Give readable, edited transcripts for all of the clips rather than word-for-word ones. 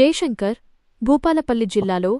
జయశంకర్, భూపాలపల్లి జిల్లాలో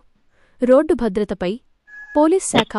రోడ్డు భద్రతపై పోలీస్ శాఖ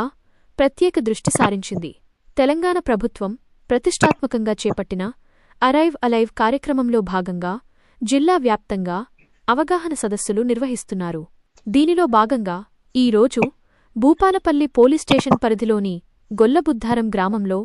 ప్రత్యేక దృష్టి సారించింది. తెలంగాణ ప్రభుత్వం ప్రతిష్టాత్మకంగా చేపట్టిన అరైవ్ అలైవ్ కార్యక్రమంలో భాగంగా జిల్లా వ్యాప్తంగా అవగాహన సదస్సులు నిర్వహిస్తున్నారు. దీనిలో భాగంగా ఈ రోజు భూపాలపల్లి పోలీస్ స్టేషన్ పరిధిలోని గొల్లబుద్ధారం గ్రామంలో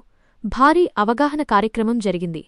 భారీ అవగాహన కార్యక్రమం జరిగింది.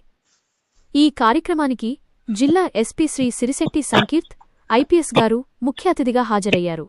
ఈ కార్యక్రమానికి జిల్లా ఎస్పీ శ్రీ సిరిశెట్టి సంకీర్త్ ఐపీఎస్ గారు ముఖ్య అతిథిగా హాజరయ్యారు.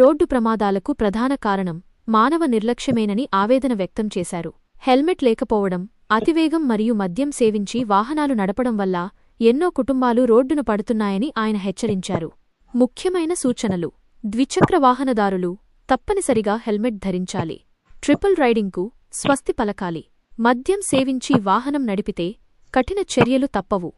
రోడ్డు ప్రమాదాలకు ప్రధాన కారణం మానవ నిర్లక్ష్యమేనని ఆవేదన వ్యక్తం చేశారు. హెల్మెట్ లేకపోవడం, అతివేగం మరియు మద్యం సేవించి వాహనాలు నడపడం వల్ల ఎన్నో కుటుంబాలు రోడ్డున పడుతున్నాయని ఆయన హెచ్చరించారు. ముఖ్యమైన సూచనలు: ద్విచక్ర వాహనదారులు తప్పనిసరిగా హెల్మెట్ ధరించాలి. ట్రిపుల్ రైడింగ్కు స్వస్తి పలకాలి. మద్యం సేవించి వాహనం నడిపితే కఠిన చర్యలు తప్పవు.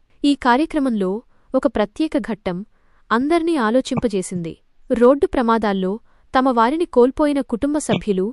ఈ కార్యక్రమంలో ఒక ప్రత్యేక ఘట్టం అందర్నీ ఆలోచింపజేసింది. రోడ్డు ప్రమాదాల్లో తమ వారిని కోల్పోయిన కుటుంబ సభ్యులు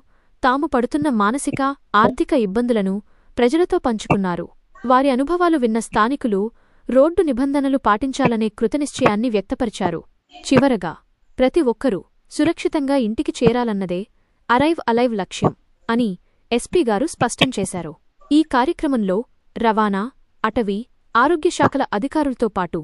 తాము పడుతున్న మానసిక, ఆర్థిక ఇబ్బందులను ప్రజలతో పంచుకున్నారు. వారి అనుభవాలు విన్న స్థానికులు రోడ్డు నిబంధనలు పాటించాలనే కృతనిశ్చయాన్ని వ్యక్తపరిచారు. చివరగా ప్రతి ఒక్కరూ సురక్షితంగా ఇంటికి చేరాలన్నదే అరైవ్ అలైవ్ లక్ష్యం అని ఎస్పీ గారు స్పష్టం చేశారు. ఈ కార్యక్రమంలో రవాణా, అటవీ, ఆరోగ్య శాఖల అధికారులతో పాటు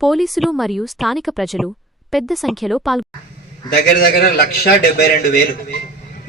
పోలీసులు మరియు స్థానిక ప్రజలు పెద్ద సంఖ్యలో పాల్గొన్నారు. దగ్గర 1,72,000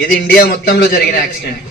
ఇది ఇండియా మొత్తంలో జరిగిన యాక్సిడెంట్.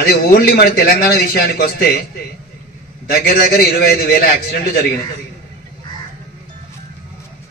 అది ఓన్లీ మన తెలంగాణ విషయానికి వస్తే దగ్గర 25,000 యాక్సిడెంట్లు జరిగినాయి.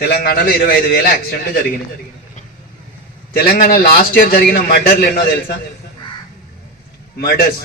తెలంగాణలో 25,000 యాక్సిడెంట్లు జరిగినాయి. తెలంగాణ లాస్ట్ ఇయర్ జరిగిన మర్డర్లు ఎన్నో తెలుసా? మర్డర్స్,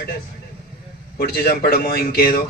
పొడిచి చంపడమో ఇంకేదో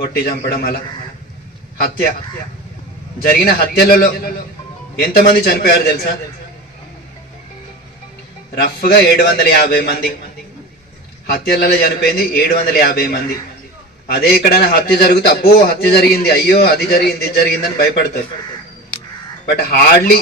కొట్టి చంపడం, అలా హత్య జరిగిన హత్యలలో ఎంతమంది చనిపోయారు తెలుసా? రఫ్గా 750 మంది హత్యలలో చనిపోయింది. 750 మంది. అదే ఎక్కడైనా హత్య జరిగితే అబ్బో హత్య జరిగింది, అయ్యో అది జరిగింది ఇది జరిగిందని భయపడతారు. బట్ హార్డ్లీ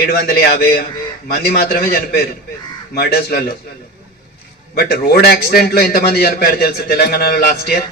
750 మంది మాత్రమే చనిపోయారు మర్డర్స్లలో. బట్ రోడ్ యాక్సిడెంట్ లో ఎంతమంది చనిపోయారు తెలుసు తెలంగాణలో లాస్ట్ ఇయర్?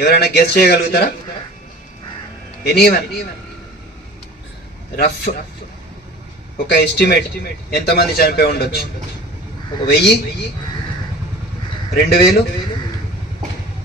ఎవరైనా గెస్ చేయగలుగుతారా? ఎనీవన్? రఫ్ ఒక ఎస్టిమేట్ ఎంతమంది చనిపోయి ఉండొచ్చు? 1000, 2000,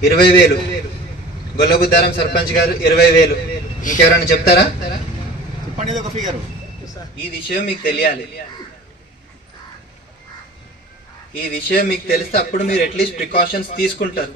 20,000. గొల్లబుద్ధారం సర్పంచ్ గారు 20,000. ఇంకెవరైనా చెప్తారా? ఈ విషయం మీకు తెలియాలి. ఈ విషయం మీకు తెలిస్తే అప్పుడు మీరు అట్లీస్ట్ ప్రికాషన్స్ తీసుకుంటారు.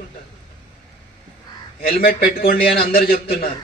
హెల్మెట్ పెట్టుకోండి అని అందరు చెప్తున్నారు.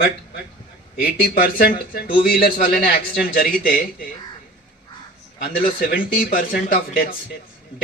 బట్ 80% 2 వీలర్స్ వల్లనే యాక్సిడెంట్ జరిగితే అందులో 70% ఆఫ్ డెత్స్,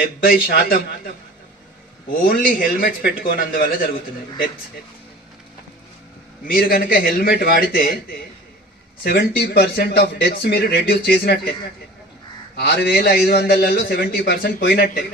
70% ఓన్లీ హెల్మెట్స్ పెట్టుకోనందువల్ల జరుగుతున్నాయి డెత్స్. మీరు కనుక హెల్మెట్ వాడితే 70% ఆఫ్ డెత్స్ మీరు రెడ్యూస్ చేసినట్టే. 6,500లలో 70% పోయినట్టే.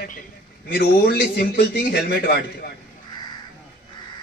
మీరు ఓన్లీ సింపుల్ థింగ్ హెల్మెట్ వాడితే.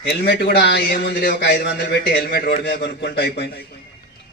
హెల్మెట్ కూడా ఏముందిలే, ఒక 500 పెట్టి హెల్మెట్ రోడ్ మీద కొనుక్కుంటూ అయిపోయింది,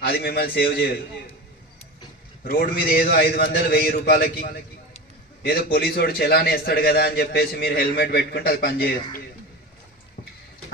అది మిమ్మల్ని సేవ్ చేయదు. రోడ్ మీద ఏదో 500, 1000 రూపాయలకి ఏదో పోలీసోడు చలానే వేస్తాడు కదా అని చెప్పేసి మీరు హెల్మెట్ పెట్టుకుంటే అది పనిచేయదు.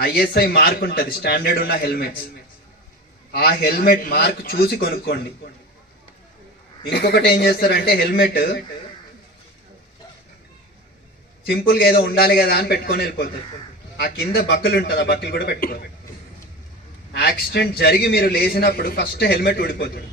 ISI మార్క్ ఉంటుంది, స్టాండర్డ్ ఉన్న హెల్మెట్స్. ఆ హెల్మెట్ మార్క్ చూసి కొనుక్కోండి. ఇంకొకటి ఏం చేస్తారంటే హెల్మెట్ సింపుల్గా ఏదో ఉండాలి కదా అని పెట్టుకొని వెళ్ళిపోతారు. ఆ కింద బక్కలు ఉంటుంది, ఆ బక్కలు కూడా పెట్టుకోరు. యాక్సిడెంట్ జరిగి మీరు లేచినప్పుడు ఫస్ట్ హెల్మెట్ ఊడిపోతుంది.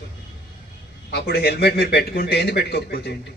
అప్పుడు హెల్మెట్ మీరు పెట్టుకుంటే ఏంది, పెట్టుకోకపోతే ఏంటి?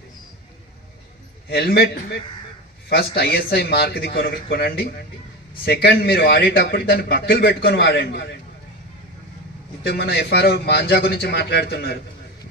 హెల్మెట్ ఫస్ట్ ISI మార్క్ది కొనండి. సెకండ్, మీరు వాడేటప్పుడు దాన్ని బక్కలు పెట్టుకొని వాడండి. అయితే మన FRO మాంజా గురించి మాట్లాడుతున్నారు.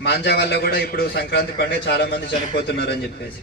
మాంజా వల్ల కూడా ఇప్పుడు సంక్రాంతి పండుగ చాలా మంది చనిపోతున్నారు అని చెప్పేసి.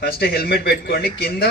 ఫస్ట్ హెల్మెట్ పెట్టుకోండి, కింద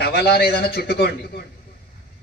టవలార్ ఏదైనా చుట్టుకోండి,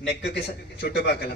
నెక్కి చుట్టుపక్కల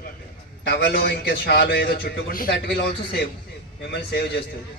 టవలో ఇంకా షాలో ఏదో చుట్టుకుంటే దట్ విల్ ఆల్సో సేవ్, మిమ్మల్ని సేవ్ చేస్తుంది.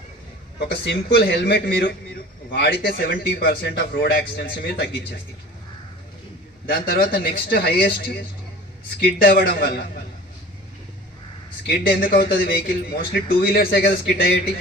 ఒక సింపుల్ హెల్మెట్ మీరు వాడితే 70% ఆఫ్ రోడ్ యాక్సిడెంట్స్ మీరు తగ్గించేస్తారు. దాని తర్వాత నెక్స్ట్ హైయెస్ట్ స్కిడ్ అవ్వడం వల్ల. స్కిడ్ ఎందుకు అవుతుంది వెహికల్? మోస్ట్లీ 2 వీలర్సే కదా స్కిడ్ అయ్యేటి.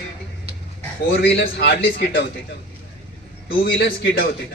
4 వీలర్స్ హార్డ్లీ స్కిడ్ అవుతాయి, 2 వీలర్స్ స్కిడ్ అవుతాయి,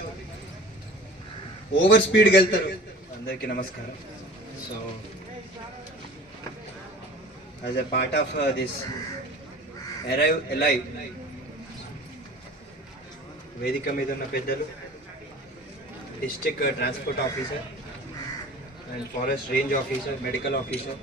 ఓవర్ స్పీడ్కి వెళ్తారు. అందరికీ నమస్కారం. So as a part of this Arrive Alive వేదిక మీద ఉన్న పెద్దలు, district transport officer and forest range officer, medical officer,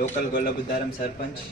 local Gollabuddaram sarpanch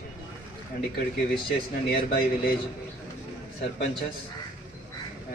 and ఇక్కడికి విష్ చేసిన near by village sarpanches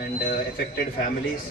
and affected families,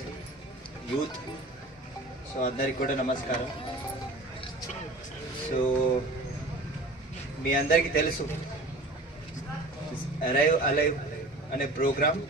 youth, so అందరికి కూడా నమస్కారం. సో మీ అందరికీ తెలుసు అరైవ్ అలైవ్ అనే ప్రోగ్రామ్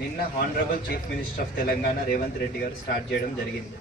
నిన్న honourable chief minister of Telangana Revanth Reddy గారు స్టార్ట్ చేయడం జరిగింది.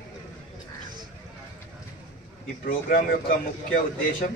ఈ ప్రోగ్రామ్ యొక్క ముఖ్య ఉద్దేశం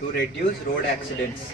to reduce road accidents.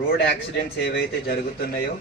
Road accidents ఏవైతే జరుగుతున్నాయో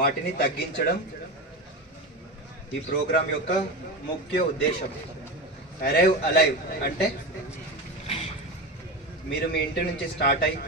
వాటిని తగ్గించడం ఈ ప్రోగ్రామ్ యొక్క ముఖ్య ఉద్దేశం. అరైవ్ అలైవ్ అంటే మీరు మీ ఇంటి నుంచి స్టార్ట్ అయ్యి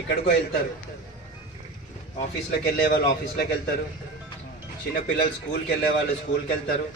ఎక్కడికో వెళ్తారు. ఆఫీస్లోకి వెళ్ళే వాళ్ళు ఆఫీస్లోకి వెళ్తారు, చిన్నపిల్లలు స్కూల్కి వెళ్ళే వాళ్ళు స్కూల్కి వెళ్తారు.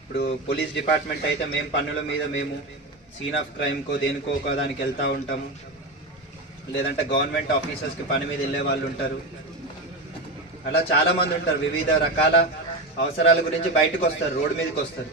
ఇప్పుడు పోలీస్ డిపార్ట్మెంట్ అయితే మేము పన్నుల మీద మేము సీన్ ఆఫ్ క్రైమ్కో దేనికో ఒక దానికి వెళ్తూ ఉంటాము. లేదంటే గవర్నమెంట్ ఆఫీసర్స్కి పని మీద వెళ్ళే వాళ్ళు ఉంటారు. అలా చాలామంది ఉంటారు, వివిధ రకాల అవసరాల గురించి బయటకు వస్తారు, రోడ్డు మీదకి వస్తారు.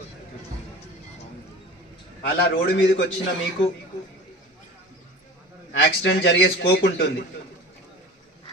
అలా రోడ్డు మీదకి వచ్చిన మీకు యాక్సిడెంట్ జరిగే స్కోప్ ఉంటుంది.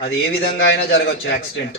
అది ఏ విధంగా అయినా జరగవచ్చు. యాక్సిడెంట్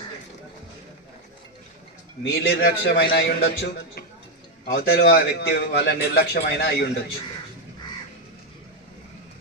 మీ నిర్లక్ష్యమైనా అయి ఉండొచ్చు, అవతల వ్యక్తి వాళ్ళ నిర్లక్ష్యమైనా అయి ఉండొచ్చు.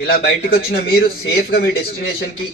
ఇలా బయటికి వచ్చిన మీరు సేఫ్గా మీ డెస్టినేషన్కి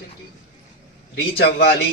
రీచ్ అవ్వాలి.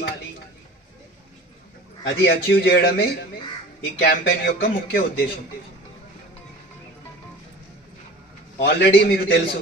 అది అచీవ్ చేయడమే ఈ క్యాంపెయిన్ యొక్క ముఖ్య ఉద్దేశం. ఆల్రెడీ మీకు తెలుసు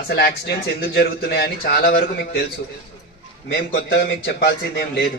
అసలు యాక్సిడెంట్స్ ఎందుకు జరుగుతున్నాయని చాలా వరకు మీకు తెలుసు. మేము కొత్తగా మీకు చెప్పాల్సింది ఏం లేదు.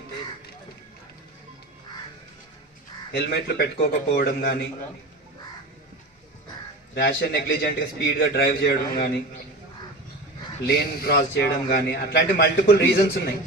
హెల్మెట్లు పెట్టుకోకపోవడం కానీ, ర్యాష్ అండ్ నెగ్లిజెంట్గా స్పీడ్గా డ్రైవ్ చేయడం కానీ, లేన్ క్రాస్ చేయడం కానీ, అట్లాంటి మల్టిపుల్ రీజన్స్ ఉన్నాయి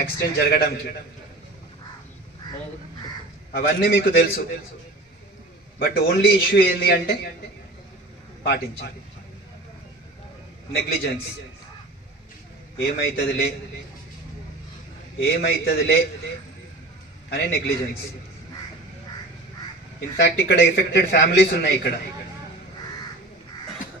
యాక్సిడెంట్ జరగడానికి. అవన్నీ మీకు తెలుసు. బట్ ఓన్లీ ఇష్యూ ఏంది అంటే పాటించాలి. నెగ్లిజెన్స్, ఏమైతుందిలే అనే నెగ్లిజెన్స్. ఇన్ఫ్యాక్ట్ ఇక్కడ ఎఫెక్టెడ్ ఫ్యామిలీస్ ఉన్నాయి. ఇక్కడ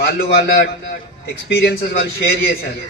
వాళ్ళ ఎక్స్పీరియన్సెస్ వాళ్ళు షేర్ చేశారు.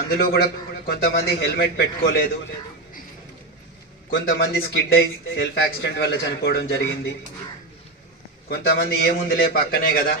అందులో కూడా కొంతమంది హెల్మెట్ పెట్టుకోలేదు, కొంతమంది స్కిడ్ అయి సెల్ఫ్ యాక్సిడెంట్ వల్ల చనిపోవడం జరిగింది. కొంతమంది ఏముందిలే పక్కనే కదా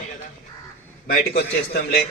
బయటకు వచ్చేస్తాంలే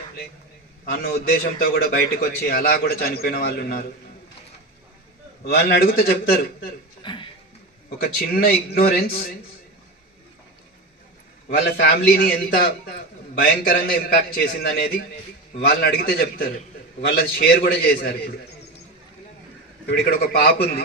అన్న ఉద్దేశంతో కూడా బయటకు వచ్చి అలా కూడా చనిపోయిన వాళ్ళు ఉన్నారు. వాళ్ళని అడిగితే చెప్తారు ఒక చిన్న ఇగ్నోరెన్స్ వాళ్ళ ఫ్యామిలీని ఎంత భయంకరంగా ఇంపాక్ట్ చేసింది అనేది వాళ్ళని అడిగితే చెప్తారు. వాళ్ళది షేర్ కూడా చేశారు. ఇప్పుడు ఇక్కడ ఒక పాప ఉంది,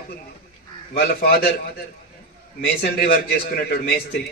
వాళ్ళ ఫాదర్ మేసనరీ వర్క్ చేసుకునేటోడు, మేస్త్రి.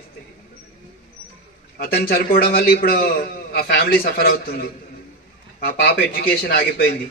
అతను చనిపోవడం వల్ల ఇప్పుడు ఆ ఫ్యామిలీ సఫర్ అవుతుంది. ఆ పాప ఎడ్యుకేషన్ ఆగిపోయింది.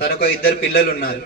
తనకు 2 పిల్లలు ఉన్నారు.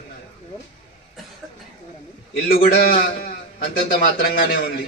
ఇల్లు కూడా అంతంత మాత్రంగానే ఉంది,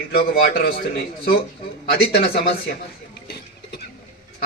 ఇంట్లోకి వాటర్ వస్తున్నాయి. సో అది తన సమస్య.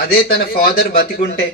అదే తన ఫాదర్ బతికుంటే,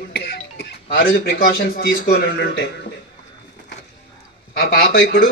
ఆ రోజు ప్రికాషన్స్ తీసుకొని ఉండుంటే, ఆ పాప ఇప్పుడు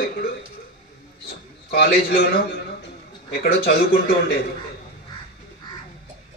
కాలేజ్లోనూ ఎక్కడో చదువుకుంటూ ఉండేది.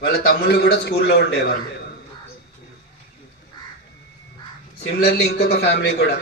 వాళ్ళ తమ్ముళ్ళు కూడా స్కూల్లో ఉండేవాళ్ళు. సిమిలర్లీ ఇంకొక ఫ్యామిలీ కూడా,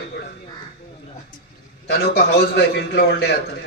తను ఒక హౌస్ వైఫ్, ఇంట్లో ఉండే అతను.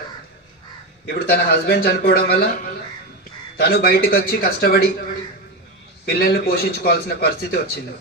ఇప్పుడు తన హస్బెండ్ చనిపోవడం వల్ల తను బయటకు వచ్చి కష్టపడి పిల్లల్ని పోషించుకోవాల్సిన పరిస్థితి వచ్చింది.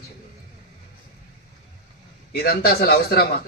ఇదంతా అసలు అవసరమా?